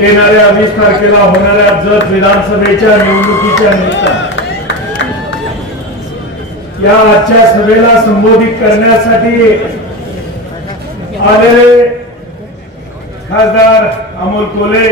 येणाऱ्या 20 तारखेला होणाऱ्या जत विधानसभेच्या निवडणुकीच्या निमित्तानं या आजच्या सभेला संबोधित करण्यासाठी आलेले खासदार अमोल कोल्हे,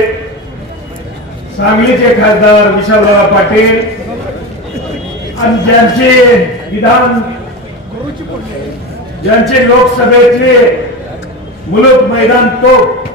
सांगलीचे खासदार विशालराव पाटील आणि ज्यांचे लोकसभेतले मुलुक मैदान तोप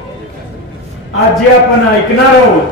आज जे आपण ऐकणार आहोत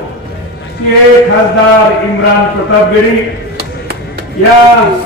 ते खासदार इम्रान प्रतापगडी या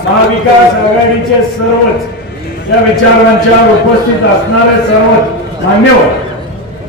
महाविकास आघाडीचे सर्वच या विचारांच्यावर उपस्थित असणारे सर्वच मान्यवर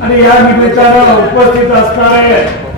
आणि या निमित्तानं उपस्थित असणारे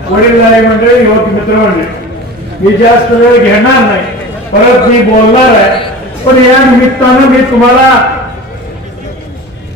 वडीलधारी मंडळी, युवक मित्रमंडळी, मी जास्त वेळ घेणार नाही, परत मी बोलणार आहे, पण या निमित्तानं मी तुम्हाला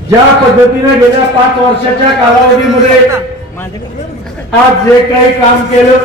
ज्या पद्धतीने गेल्या 5 वर्षाच्या कालावधीमध्ये आज जे काही काम केलं,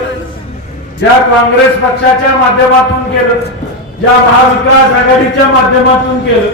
ज्या काँग्रेस पक्षाच्या माध्यमातून केलं, ज्या महाविकास आघाडीच्या माध्यमातून केलं,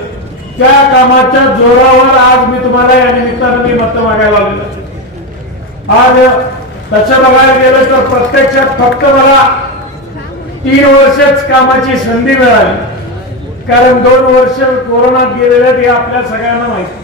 त्या कामाच्या जोरावर आज मी तुम्हाला या निमित्तानं मी मत मागायला लागलो. आज तसं बघायला गेलं तर प्रत्यक्षात फक्त मला 3 वर्षच कामाची संधी मिळाली, कारण 2 वर्ष कोरोनात गेलेले हे आपल्या सगळ्यांना माहिती.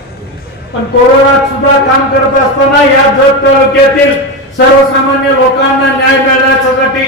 पण कोरोनात सुद्धा काम करत असताना या जत तालुक्यातील सर्वसामान्य लोकांना न्याय मिळण्यासाठी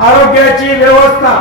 आरोग्याची व्यवस्था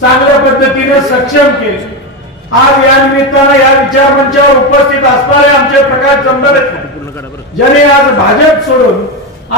चांगल्या पद्धतीने सक्षम केली. आज या निमित्तानं या विचारमंचावर उपस्थित असणारे आमचे प्रकाश जमदारे, ज्यांनी आज भाजप सोडून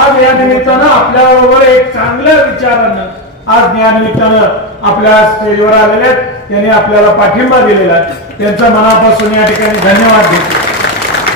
आज या निमित्तानं आपल्याबरोबर एक चांगल्या विचारानं आज या निमित्तानं आपल्या स्टेजवर आलेले आहेत, त्यांनी आपल्याला पाठिंबा दिलेला आहे, त्यांचा मनापासून या ठिकाणी धन्यवाद देतो.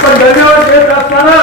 पण धन्यवाद देत असताना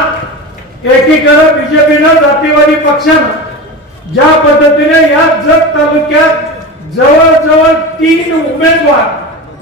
एकीकडे बीजेपीनं, जातीवादी पक्षानं ज्या पद्धतीने या जत तालुक्यात जवळजवळ 3 उमेदवार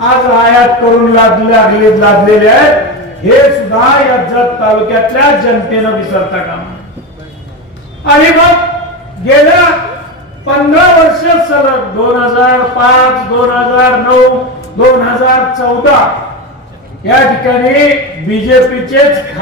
आज आयात करून लादलेले आहेत, हे सुद्धा या जत तालुक्यातल्या जनतेनं विसरता कामा. आणि मग गेल्या 15 वर्ष सलग 2005, 2009, 2014 या ठिकाणी बीजेपीचेच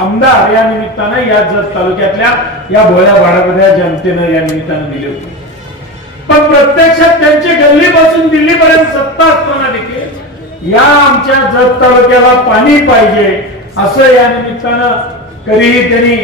आमदार या निमित्तानं या जत तालुक्यातल्या या भोळ्या भाडामध्ये जनतेनं या निमित्तानं दिले होते. पण प्रत्यक्षात त्यांची गल्लीपासून दिल्लीपर्यंत सत्ता असताना देखील या आमच्या जत तालुक्याला पाणी पाहिजे असं या निमित्तानं कधीही त्यांनी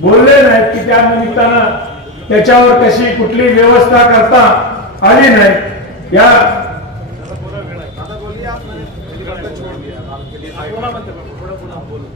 बोलले नाहीत की त्या निमित्तानं त्याच्यावर कशी कुठली व्यवस्था करता आली नाही. या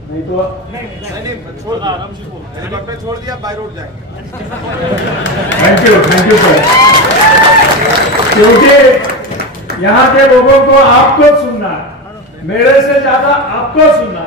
नहीं तो छोड़ दिया बाय रोड जाए. Thank you sir. क्योंकि यहाँ के लोगों को आपको सुनना, मेरे से ज्यादा आपको सुनना.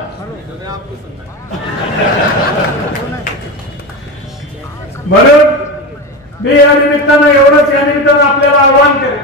म्हणून मी या निमित्तानं एवढंच या निमित्तानं आपल्याला आवाहन करेन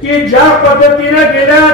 की ज्या पद्धतीने गेल्या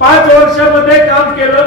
5 वर्षामध्ये काम केलं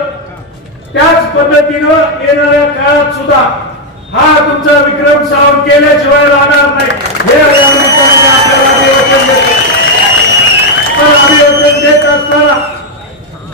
त्याच पद्धतीनं येणाऱ्या काळात सुद्धा हा तुमचा विक्रम सावध केल्याशिवाय राहणार नाही, हे या निमित्ताने आपल्याला अभिवचन देतो. पण अभिवचन देत असताना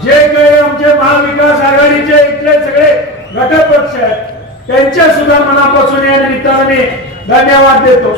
जे काही आमचे महाविकास आघाडीचे इथले सगळे घटकपक्ष आहेत त्यांच्या सुद्धा मनापासून या निमित्ताने मी धन्यवाद देतो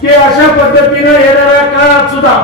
की अशा पद्धतीने येणाऱ्या काळात सुद्धा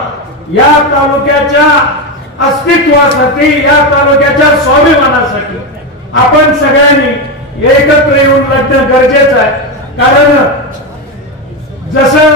या तालुक्याच्या अस्तित्वासाठी, या तालुक्याच्या स्वाभिमानासाठी आपण सगळ्यांनी एकत्र येऊन लढणं गरजेचं आहे. कारण जसं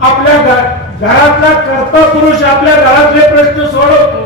आपल्या घरातला कर्ता पुरुष आपल्या घरातले प्रश्न सोडवतो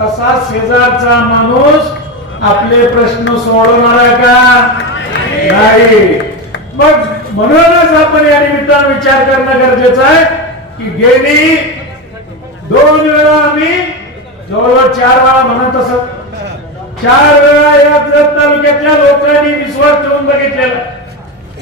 तसा शेजारचा माणूस आपले प्रश्न सोडवणार आहे का? नाही. मग म्हणूनच आपण या निमित्तानं विचार करणं गरजेचं आहे की गेली 2 वेळा आम्ही जवळजवळ 4 वेळा म्हणत असत 4 वेळा या जत तालुक्यातल्या लोकांनी विश्वास ठेवून बघितलेला.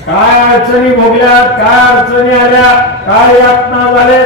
काय अडचणी भोगल्यात, काय अडचणी आल्या, काय यातना झाले,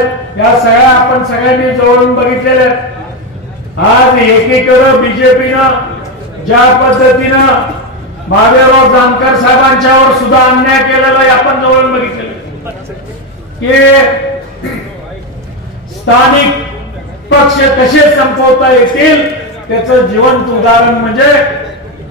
या सगळ्या आपण सगळ्यांनी जवळून बघितलेल्या. आज एकीकडे बीजेपीनं ज्या पद्धतीनं महादेवराव जानकर साहेबांच्यावर सुद्धा अन्याय केलेला आहे आपण जवळून बघितलेलं की स्थानिक पक्ष कसे संपवता येतील त्याचं जिवंत उदाहरण म्हणजे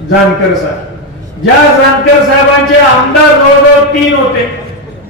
जानकर साहेब. ज्या जानकर साहेबांचे आमदार जवळजवळ 3 होते,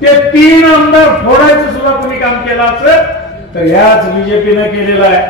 ते 3 आमदार फोडायचं सुद्धा कोणी काम केलं असेल तर याच बीजेपीने केलेलं आहे.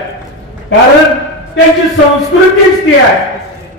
कारण त्यांची संस्कृतीच ती आहे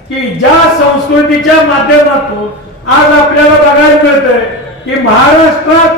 की ज्या संस्कृतीच्या माध्यमातून आज आपल्याला बघायला मिळतंय की महाराष्ट्रात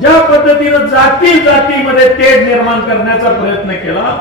ज्या पद्धतीने जाती जातीमध्ये तेढ निर्माण करण्याचा प्रयत्न केला,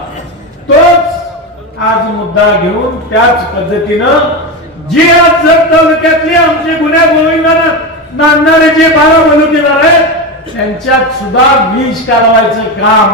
तोच आज मुद्दा घेऊन त्याच पद्धतीनं जे आज जत तालुक्यातले आमचे गुन्ह्या गोविंदानं नांदणारे जे 12 बलुतेदार आहेत त्यांच्यात सुद्धा विष कालवायचं काम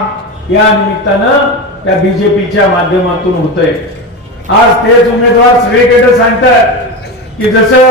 या निमित्तानं त्या बीजेपीच्या माध्यमातून होतंय. आज तेच उमेदवार सगळीकडे सांगतात की जसं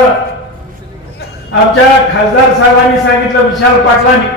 आमच्या खासदार साहेबांनी सांगितलं, विशाल पाटलांनी,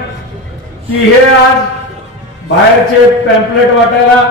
की हे आज बाहेरचे पॅम्पलेट वाटायला,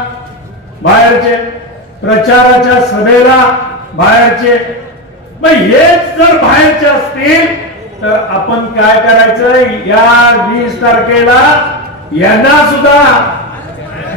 बाहेरचे प्रचाराच्या सभेला बाहेरचे, मग हेच जर बाहेरचे असतील तर आपण काय करायचं, या 20 तारखेला यांना सुद्धा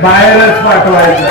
बाहेरच पाठवायचं.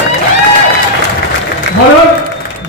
म्हणून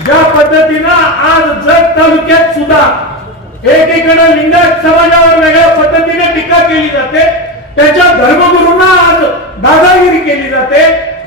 ज्या पद्धतीनं आज जत तालुक्यात सुद्धा एकीकडे लिंगायत समाजावर वेगळ्या पद्धतीने टीका केली जाते, त्याच्या धर्मगुरूंना आज दादागिरी केली जाते,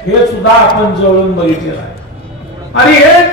हे सुद्धा आपण जवळून बघितलेलं आहे. आणि हेच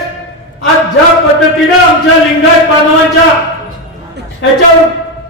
आज ज्या पद्धतीने आमच्या लिंगायत बांधवांच्या त्याच्यावर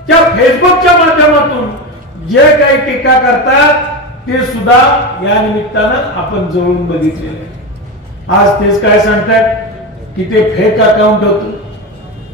त्या फेसबुकच्या माध्यमातून जे काही टीका करतात ते सुद्धा या निमित्तानं आपण जवळून बघितलेले. आज तेच काय सांगतात की ते फेक अकाउंट होतं.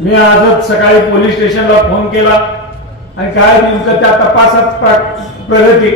मी आजच सकाळी पोलीस स्टेशनला फोन केला आणि काय नेमकं त्या तपासात प्रगती,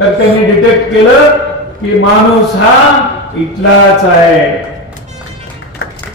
तर त्यांनी डिटेक्ट केलं की माणूस हा इथलाच आहे.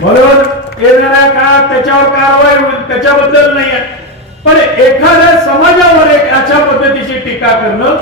म्हणून येणाऱ्या काळात त्याच्यावर कारवाई होईल, त्याच्याबद्दल नाही आहे. पण एखाद्या समाजावर एक अशा पद्धतीची टीका करणं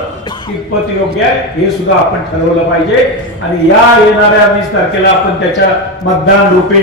कितपत योग्य आहे हे सुद्धा आपण ठरवलं पाहिजे. आणि या येणाऱ्या 20 तारखेला आपण त्याच्या मतदान रूपी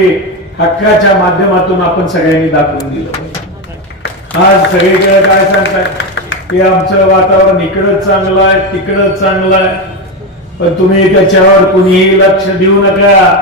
हक्काच्या माध्यमातून आपण सगळ्यांनी दाखवून दिलं. आज सगळीकडे काय सांगताय की आमचं वातावरण इकडं चांगलं आहे, तिकडं चांगलं आहे, पण तुम्ही त्याच्यावर कुणीही लक्ष देऊ नका.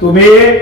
तुम्ही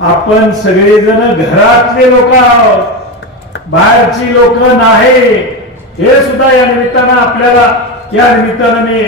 आपण सगळेजण घरातले लोक आहोत, बाहेरची लोक नाही, हे सुद्धा या निमित्तानं आपल्याला या निमित्तानं मी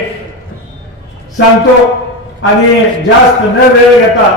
सांगतो. आणि जास्त न वेळ घेता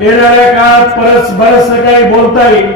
येणाऱ्या काळात बरंच काही बोलता येईल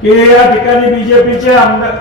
की या ठिकाणी बीजेपीचे आमदार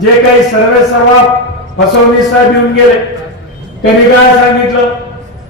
जे काही सर्वेसर्वा फसवणीस साहेब येऊन गेले, त्यांनी काय सांगितलं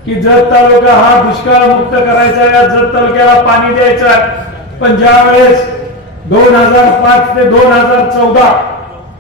की जत तालुका हा दुष्काळ मुक्त करायचा, या जत तालुक्याला पाणी द्यायचं. पण ज्या वेळेस 2005 ते 2014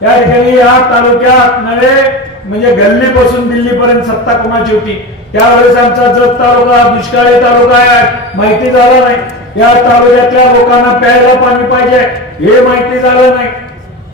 या ठिकाणी या तालुक्यात नव्हे म्हणजे गल्लीपासून दिल्लीपर्यंत सत्ता कोणाची होती, त्यावेळेस आमचा जत तालुका हा दुष्काळी तालुका आहे माहिती झालं नाही. या तालुक्यातल्या लोकांना प्यायला पाणी पाहिजे हे माहिती झालं नाही.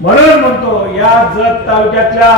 म्हणून म्हणतो या जत तालुक्यातल्या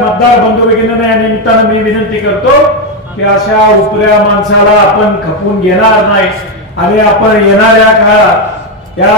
मतदार बंधू भगिनींना या निमित्तानं मी विनंती करतो की अशा उपऱ्या माणसाला आपण खपवून घेणार नाही. आणि आपण येणाऱ्या काळात या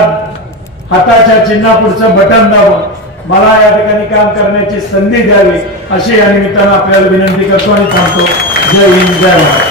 हाताच्या चिन्हापुढचं बटन दाबून मला या ठिकाणी काम करण्याची संधी द्यावी अशी या निमित्तानं आपल्याला विनंती करतो आणि थांबतो. जय हिंद, जय भारत.